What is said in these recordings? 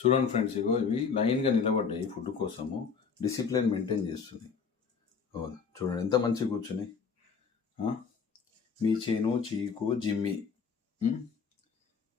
చూడండి ఫ్రెండ్స్, ఇగో ఇవి లైన్గా నిలబడ్డాయి ఫుడ్ కోసము. డిసిప్లిన్ మెయింటైన్ చేస్తుంది. ఓ చూడండి ఎంత మంచిగా కూర్చున్నాయి. మీ చేను చీకు జిమ్మి.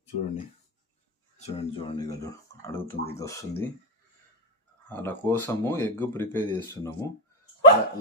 చూడండి చూడండి చూడండి, ఇక చూడు అడుగుతుంది, ఇది వస్తుంది. అలా కోసము ఎగ్ ప్రిపేర్ చేస్తున్నాము.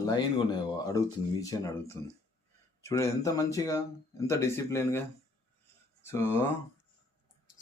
లైన్గా ఉన్నాయి, అడుగుతుంది, మీ చేను అడుగుతుంది. చూడండి ఎంత మంచిగా, ఎంత డిసిప్లిన్గా. సో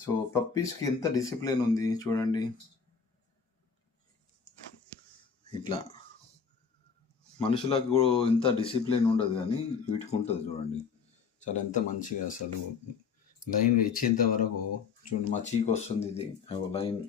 సో పప్పీస్కి ఎంత డిసిప్లిన్ ఉంది చూడండి. ఇట్లా మనుషులకు ఇంత డిసిప్లిన్ ఉండదు, కానీ వీటికి ఉంటుంది చూడండి. చాలా ఎంత మంచిగా అసలు లైన్గా ఇచ్చేంత వరకు. చూడండి మా చీకు వస్తుంది, ఇది లైన్.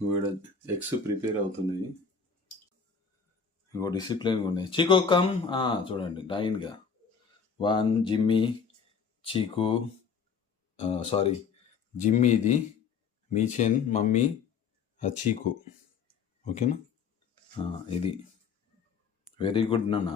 వీడ ఎగ్స్ ప్రిపేర్ అవుతున్నాయి. ఇంకో డిసిప్లిన్గా ఉన్నాయి. చీకు కమ్. చూడండి లైన్గా. వన్ జిమ్మీ, చీకు, సారీ జిమ్మీ, ఇది మీచెన్, మమ్మీ, చీకు. ఓకేనా? ఇది వెరీ గుడ్ నాన్న,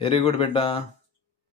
వెరీ గుడ్ బెడ్డా.